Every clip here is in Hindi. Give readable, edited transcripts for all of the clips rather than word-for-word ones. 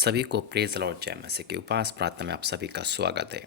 सभी को प्रेज लॉर्ड जय मसीह की उपास प्रार्थना में आप सभी का स्वागत है।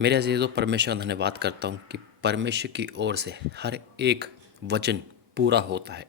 मेरे अजीजों, परमेश्वर का धन्यवाद करता हूँ कि परमेश्वर की ओर से हर एक वचन पूरा होता है।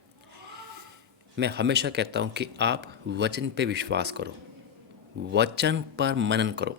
मैं हमेशा कहता हूँ कि आप वचन पे विश्वास करो, वचन पर मनन करो,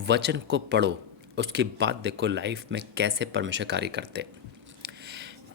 वचन को पढ़ो, उसके बाद देखो लाइफ में कैसे परमेश्वर कार्य करते।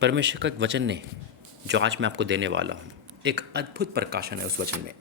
परमेश्वर का एक वचन ने जो आज मैं आपको देने वाला हूँ, एक अद्भुत प्रकाशन है उस वचन में।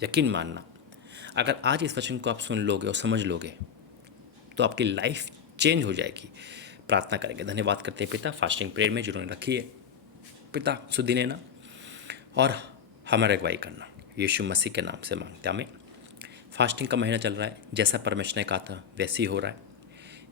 यकीन मानना, अगर आज इस वचन को आप सुन लोगे और समझ लोगे तो आपकी लाइफ चेंज हो जाएगी। प्रार्थना करेंगे। धन्यवाद करते हैं पिता, फास्टिंग प्रेयर में जिन्होंने रखी है। पिता सुधी लेना और हमारा अगुवाई करना, यीशु मसीह के नाम से मांगते हमें। फास्टिंग का महीना चल रहा है, जैसा परमेश्वर ने कहा था वैसे ही हो रहा है।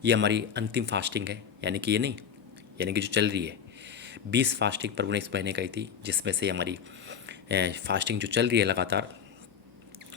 ये हमारी अंतिम फास्टिंग है, यानी कि ये नहीं, यानी कि जो चल रही है 20 फास्टिंग प्रभु ने इस महीने कही थी, जिसमें से हमारी फास्टिंग जो चल रही है लगातार,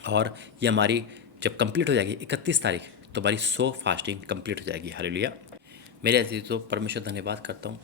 और ये हमारी जब कंप्लीट हो जाएगी 31 तारीख, तो हमारी 100 फास्टिंग कंप्लीट हो जाएगी। हालेलुया। मेरे अजीजों, परमेश्वर धन्यवाद करता हूँ।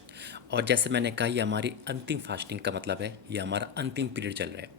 और जैसे मैंने कहा, ये हमारी अंतिम फास्टिंग का मतलब है, ये हमारा अंतिम पीरियड चल रहा है।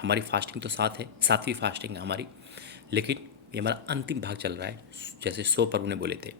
हमारी फास्टिंग तो 7 है, 7वीं फास्टिंग है हमारी, लेकिन ये हमारा अंतिम भाग चल रहा है। जैसे 100 प्रभु ने बोले थे,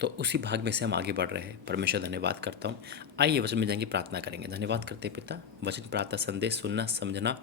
तो उसी भाग में से हम आगे बढ़ रहे हैं। परमेश्वर धन्यवाद करता हूँ। आइए वचन में जाएंगे, प्रार्थना करेंगे। धन्यवाद करते पिता, वचन प्रार्थना संदेश सुनना समझना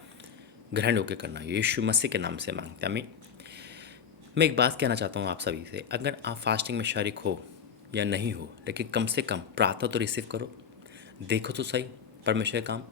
ग्रहण होकर करना, यीशु मसीह के नाम से मांगते हमें। मैं एक बात कहना चाहता हूँ आप सभी से, अगर आप फास्टिंग में शरीक हो या नहीं हो, लेकिन कम से कम प्रार्थना तो रिसीव करो। देखो तो सही परमेश्वर का काम।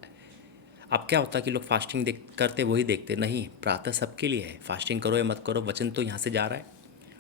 अब क्या होता है कि लोग फास्टिंग देख करते वही देखते नहीं, प्रार्थना सबके लिए है। फास्टिंग करो या मत करो, वचन तो यहाँ से जा रहा है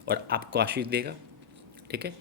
और आपको आशीष देगा। ठीक है,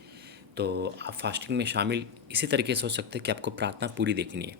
तो आप फास्टिंग में शामिल इसी तरीके से हो सकते हैं कि आपको प्रार्थना पूरी देखनी है,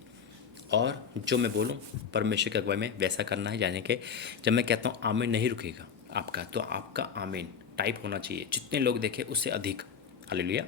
और जो मैं बोलूँ परमेश्वर की अगुवाई में वैसा करना है। यानी कि जब मैं कहता हूँ आमीन नहीं रुकेगा आपका, तो आपका आमीन टाइप होना चाहिए, जितने लोग देखें उससे अधिक। हालेलुया।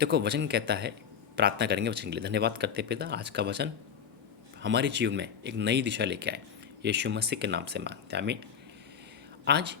देखो वचन कहता है, प्रार्थना करेंगे वचन के लिए। धन्यवाद करते पिता, आज का वचन हमारे जीवन में एक नई दिशा लेके आए, यीशु मसीह के नाम से मांगते हैं, आमीन। आज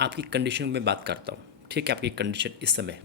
आपकी कंडीशन में बात करता हूँ। ठीक है, आपकी कंडीशन इस समय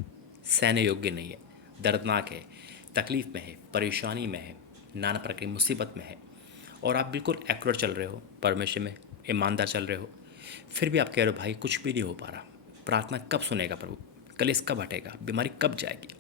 सहने योग्य नहीं है, दर्दनाक है, तकलीफ में है, परेशानी में है, नाना प्रकार की मुसीबत में है, और आप बिल्कुल एक्यूरेट चल रहे हो, परमेश्वर में ईमानदार चल रहे हो, फिर भी आप कह रहे हो भाई कुछ भी नहीं हो पा रहा, प्रार्थना कब सुनेगा प्रभु, कलेश कब हटेगा, बीमारी कब जाएगी।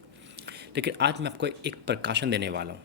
लेकिन आज मैं आपको एक प्रकाशन देने वाला हूँ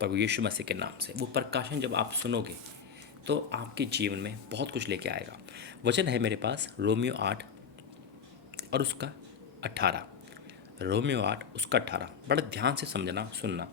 प्रभु यीशु मसीह के नाम से। वो प्रकाशन जब आप सुनोगे तो आपके जीवन में बहुत कुछ लेके आएगा। वचन है मेरे पास रोमियो 8 और उसका 18। रोमियो 8 उसका 18, बड़ा ध्यान से समझना सुनना।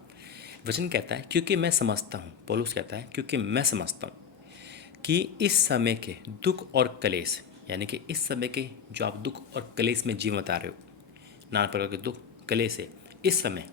वचन कहता है, क्योंकि मैं समझता हूँ, पौलुस कहता है, क्योंकि मैं समझता हूँ कि इस समय के दुख और कलेश, यानी कि इस समय के जो आप दुख और कलेश में जीवन बता रहे हो, नाना प्रकार के दुख कलेश से इस समय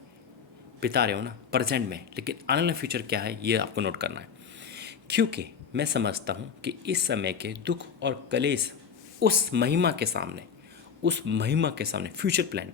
बिता रहे हो ना, प्रेजेंट में, लेकिन आने वाला फ्यूचर क्या है ये आपको नोट करना है। क्योंकि मैं समझता हूँ कि इस समय के दुख और कलेश उस महिमा के सामने, उस महिमा के सामने, फ्यूचर प्लान,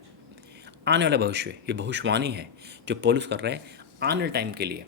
आने वाला भविष्य, ये भविष्यवाणी है जो पौलुस कर रहा है आने वाले टाइम के लिए।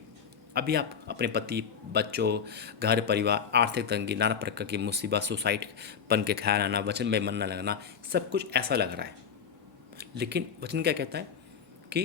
अभी आप अपने पति, बच्चों, घर परिवार, आर्थिक तंगी, नाना प्रकार की मुसीबत, सुसाइड पन के ख्याल आना, वचन में मन न लगना, सब कुछ ऐसा लग रहा है। लेकिन वचन क्या कहता है कि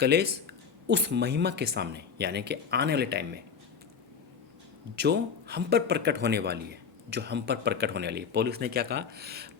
कलेश उस महिमा के सामने, यानी कि आने वाले टाइम में जो हम पर प्रकट होने वाली है, जो हम पर प्रकट होने वाली है। पौलुस ने क्या कहा,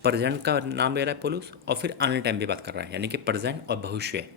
प्रेजेंट का नाम ले रहा है पौलुस, और फिर आने वाले टाइम भी बात कर रहा है, यानी कि प्रेजेंट और भविष्य,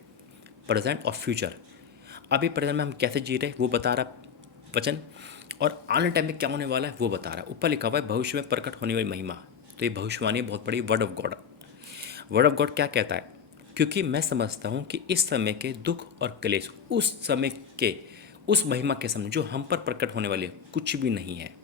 प्रेजेंट और फ्यूचर। अभी प्रेजेंट में हम कैसे जी रहे वो बता रहा वचन, और आने टाइम में क्या होने वाला है वो बता रहा है। ऊपर लिखा हुआ है भविष्य में प्रकट होने वाली महिमा, तो ये भविष्यवाणी बहुत बड़ी। Word of God, word of God क्या कहता है, क्योंकि मैं समझता हूँ कि इस समय के दुख और क्लेश उस समय के उस महिमा के सामने जो हम पर प्रकट होने वाले कुछ भी नहीं है।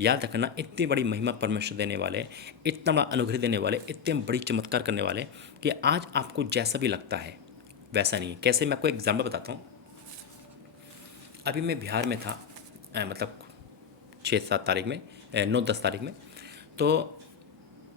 याद रखना, इतनी बड़ी महिमा परमेश्वर देने वाले, इतना बड़ा अनुग्रह देने वाले, इतने बड़ी चमत्कार करने वाले कि आज आपको जैसा भी लगता है वैसा नहीं है। कैसे, मैं आपको एग्जाम्पल बताता हूँ। अभी मैं बिहार में था, मतलब 6-7 तारीख में, 9-10 तारीख में, तो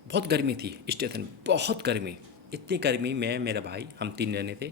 बहुत गर्मी थी स्टेशन में, बहुत गर्मी। इतनी गर्मी में मेरा भाई, हम 3 जने थे,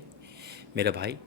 मेरा भाई,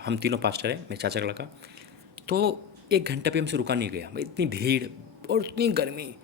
हम तीनों पास्टर हैं, मेरे चाचा का लड़का, तो 1 घंटा भी हमसे रुका नहीं गया। इतनी भीड़ और इतनी गर्मी,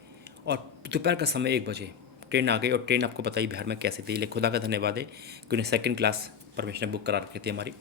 और दोपहर का समय 1 बजे ट्रेन आ गई। और ट्रेन आपको पता ही बिहार में कैसी थी, लेकिन खुदा का धन्यवाद है कि उन्हें 2nd क्लास परमिशन बुक करा रखी थी हमारी।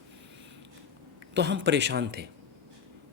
तो हम परेशान थे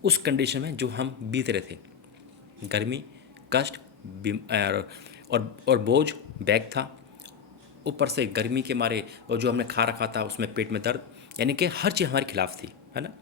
उस कंडीशन में जो हम बीत रहे थे, गर्मी, कष्ट, और बोझ बैग था, ऊपर से गर्मी के मारे और जो हमने खा रखा था उसमें पेट में दर्द, यानी कि हर चीज़ हमारे खिलाफ थी, है ना।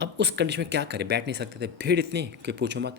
अब उस कंडीशन में क्या करें, बैठ नहीं सकते थे, भीड़ इतनी कि पूछो मत।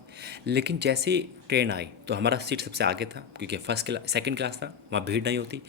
लेकिन जैसे ही ट्रेन आई तो हमारा सीट सबसे आगे था, क्योंकि फर्स्ट क्लास सेकंड क्लास था, वहाँ भीड़ नहीं होती।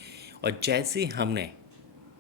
और जैसे ही हमने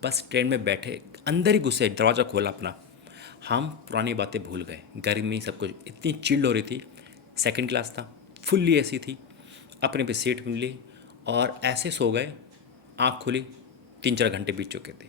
बस ट्रेन में बैठे, अंदर ही घुसे, दरवाज़ा खोला अपना, हम पुरानी बातें भूल गए, गर्मी सब कुछ, इतनी चिल्ड हो रही थी। सेकंड क्लास था, फुल्ली एसी थी, अपने पे सीट मिली और ऐसे सो गए। आँख खुली, 3-4 घंटे बीत चुके थे।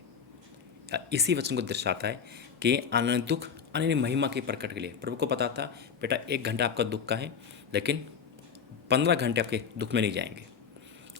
इसी वचन को दर्शाता है कि आनंद दुख आने महिमा के प्रकट के लिए प्रभु को पता था, बेटा 1 घंटा आपका दुख का है, लेकिन 15 घंटे आपके दुख में नहीं जाएंगे।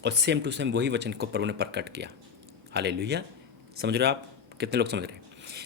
और सेम टू सेम वही वचन को प्रभु ने प्रकट किया। हालेलुया। समझ रहे हो आप, कितने लोग समझ रहे हैं।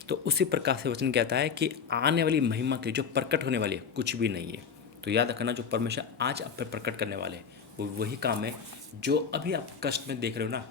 तो उसी प्रकार से वचन कहता है कि आने वाली महिमा के लिए जो प्रकट होने वाली है कुछ भी नहीं है। तो याद रखना, जो परमेश्वर आज आप पर प्रकट करने वाले हैं वो वही काम है जो अभी आप कष्ट में देख रहे हो ना।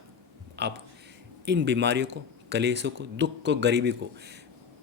आप इन बीमारियों को, कलेशों को, दुख को, गरीबी को,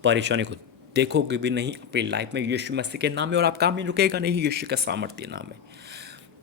परेशानी को देखोगे भी नहीं अपनी लाइफ में, यीशु मसीह के नाम में। और आप काम में रुकेगा नहीं, यीशु का सामर्थ्य नाम है।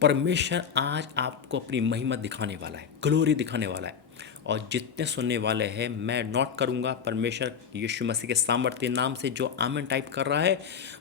परमेश्वर आज आपको अपनी महिमा दिखाने वाला है, ग्लोरी दिखाने वाला है। और जितने सुनने वाले हैं, मैं नोट करूंगा, परमेश्वर यीशु मसीह के सामर्थ्य नाम से जो आमेन टाइप कर रहा है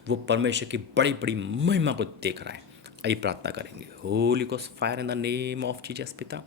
वो परमेश्वर की बड़ी बड़ी महिमा को देख रहा है। आइए प्रार्थना करेंगे। Holi ghost fire in the name of Jesus. पिता,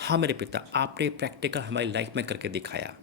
हाँ मेरे पिता, आपने प्रैक्टिकल हमारी लाइफ में करके दिखाया।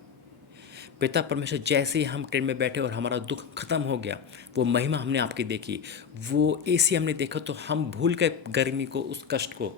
पिता परमेश्वर, जैसे ही हम ट्रेन में बैठे और हमारा दुख खत्म हो गया, वो महिमा हमने आपकी देखी, वो एसी हमने देखा, तो हम भूल गए गर्मी को, उस कष्ट को,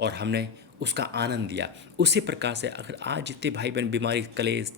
और हमने उसका आनंद लिया। उसी प्रकार से अगर आज जितने भाई बहन बीमारी, कलेश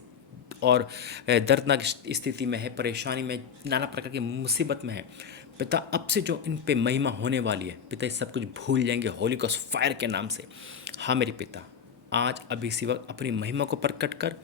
और दर्दनाक स्थिति में है, परेशानी में, नाना प्रकार की मुसीबत में है, पिता अब से जो इन पे महिमा होने वाली है, पिता ये सब कुछ भूल जाएंगे होली गोस्ट फायर के नाम से। हाँ मेरे पिता, आज अभी इसी वक्त अपनी महिमा को प्रकट कर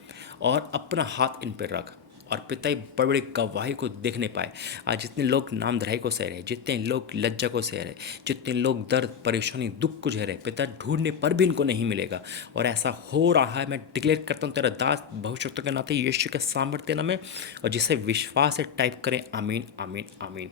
और अपना हाथ इन पर रख, और पिता ये बड़े बड़े गवाही को देखने पाए। आज जितने लोग नामधराई को सह रहे, जितने लोग लज्जा को सह रहे, जितने लोग दर्द, परेशानी, दुख को झेल रहे, पिता ढूंढने पर भी इनको नहीं मिलेगा। और ऐसा हो रहा है। मैं डिक्लेयर करता हूँ तेरा दास भविष्यवक्ता के नाते यीशु के सामर्थ्य नाम में, और जिसे विश्वास से टाइप करें आमीन आमीन आमीन।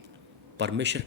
परमेश्वर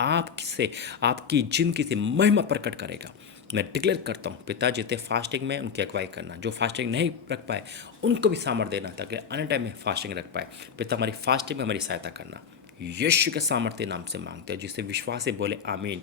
आपसे, आपकी जिंदगी से महिमा प्रकट करेगा। मैं डिक्लेयर करता हूँ पिता, जितने फास्टिंग में उनकी अगुवाई करना, जो फास्टिंग नहीं रख पाए उनको भी सामर्थ्य देना, ताकि आने टाइम में फास्टिंग रख पाए। पिता हमारी फास्टिंग में हमारी सहायता करना, यीशु के सामर्थ्य नाम से मांगते हैं, जिससे विश्वास से बोले आमीन।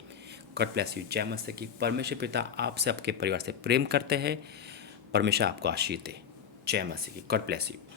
God bless you. जय मसीह की। परमेश्वर पिता आपसे, आपके परिवार से प्रेम करते हैं। परमेश्वर आपको आशीष दे। जय मसीह की। God bless you.